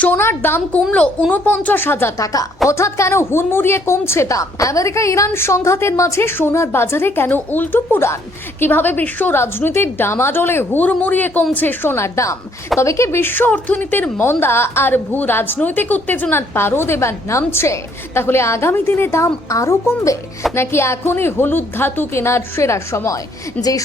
সোনার দাম কমলো ৪৯,০০০ টাকা। হঠাৎ কেন হুড়মুড়িয়ে কমছে দাম? আমেরিকা ইরান সংঘাতের মাঝে সোনার বাজারে কেন উল্টো পুরাণ? কিভাবে বিশ্ব রাজনীতির ডামাডোলে হুড়মুড়িয়ে কমছে সোনার দাম? তবে কি বিশ্ব অর্থনীতির মন্দা আর ভূ রাজনৈতিক উত্তেজনার পারদ এবার নামছে? তাহলে আগামী দিনে দাম আরো কমবে, নাকি এখনই হলুদ ধাতু কেনার সেরা সময়? যে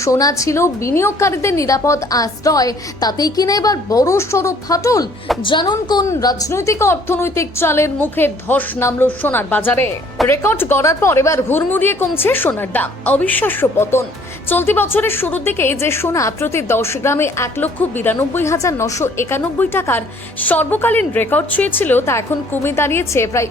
সোনা ছিল বিনিয়োগকারীদের নিরাপদ আশ্রয়, তাতেই কিনা এবার বড় সড়ো ফাটল। জানুন কোন রাজনৈতিক অর্থনৈতিক চালের মুখে ধস নামলো সোনার বাজারে। রেকর্ড গড়ার পর এবার হুড়মুড়িয়ে কমছে সোনার দাম। অবিশ্বাস্য পতন। চলতি বছরের শুরুর দিকে যে সোনা প্রতি 10 গ্রামে ১,৯২,৯৯১ টাকার সর্বকালীন রেকর্ড ছুঁয়েছিল, তা এখন কমে দাঁড়িয়েছে প্রায়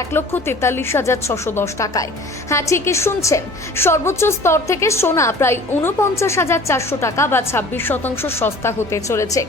১,৪৩,৬১০ টাকায়। হ্যাঁ, ঠিকই শুনছেন, সর্বোচ্চ স্তর থেকে সোনা প্রায় ৪৯,৪০০ টাকা বা ২৬% সস্তা হতে চলেছে।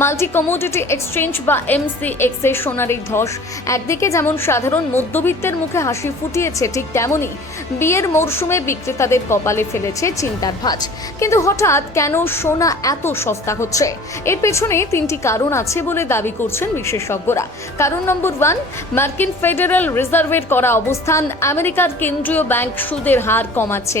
মাল্টি কমোডিটি এক্সচেঞ্জ বা MCX এর সোনার এই ধস একদিকে যেমন সাধারণ মধ্যবিত্তের মুখে হাসি ফুটিয়েছে, ঠিক তেমনই বিয়ের মরশুমে বিক্রেতাদের কপালে ফেলেছে চিন্তার ভাঁজ। কিন্তু হঠাৎ কেন সোনা এত সস্তা হচ্ছে? এর পেছনে 3টি কারণ আছে বলে দাবি করছেন বিশেষজ্ঞরা। কারণ নম্বর 1, মার্কিন ফেডারেল রিজার্ভের করা অবস্থান। আমেরিকার কেন্দ্রীয় ব্যাংক সুদের হার কমাচ্ছে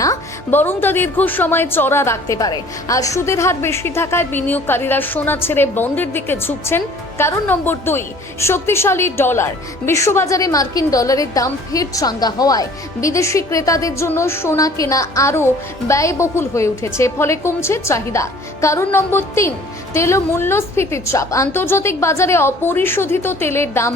না, বরং তা দীর্ঘ সময় চড়া রাখতে পারে। আর সুদের হার বেশি থাকায় বিনিয়োগকারীরা সোনা ছেড়ে বন্ডের দিকে ঝুঁকছেন। কারণ নম্বর 2, শক্তিশালী ডলার। বিশ্ববাজারে মার্কিন ডলারের দাম ফের চাঙ্গা হওয়ায় বিদেশি ক্রেতাদের জন্য সোনা কেনা আরও ব্যয়বহুল হয়ে উঠেছে, ফলে কমছে চাহিদা। কারণ নম্বর 3, তেল ও মূল্যস্ফীতির চাপ। আন্তর্জাতিক বাজারে অপরিশোধিত তেলের দাম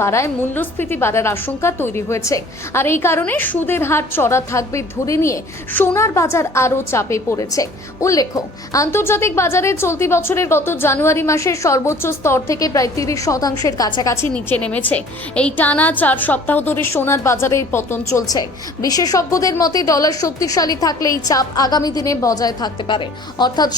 বাড়ায় মূল্যস্ফীতি বাড়ার আশঙ্কা তৈরি হয়েছে। আর এই কারণে সুদের হার চড়া থাকবে ধরে নিয়ে সোনার বাজার আরও চাপে পড়েছে। উল্লেখ্য, আন্তর্জাতিক বাজারে চলতি বছরের গত জানুয়ারি মাসের সর্বোচ্চ স্তর থেকে প্রায় 30% কাছাকাছি নিচে নেমেছে। এই টানা 4 সপ্তাহ ধরে সোনার বাজারে পতন চলছে। বিশেষজ্ঞদের মতে ডলার শক্তিশালী থাকলে এই চাপ আগামী দিনে বজায় থাকতে পারে, অর্থাৎ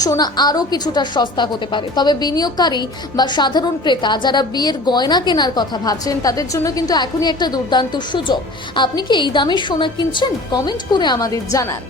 সোনা আরও কিছুটা সস্তা হতে পারে। তবে বিনিয়োগকারী বা সাধারণ ক্রেতা যারা বিয়ের গয়না কেনার কথা ভাবছেন, তাদের জন্য কিন্তু এখনই একটা দুর্দান্ত সুযোগ। আপনি কি এই দামের সোনা কিনছেন? কমেন্ট করে আমাদের জানান।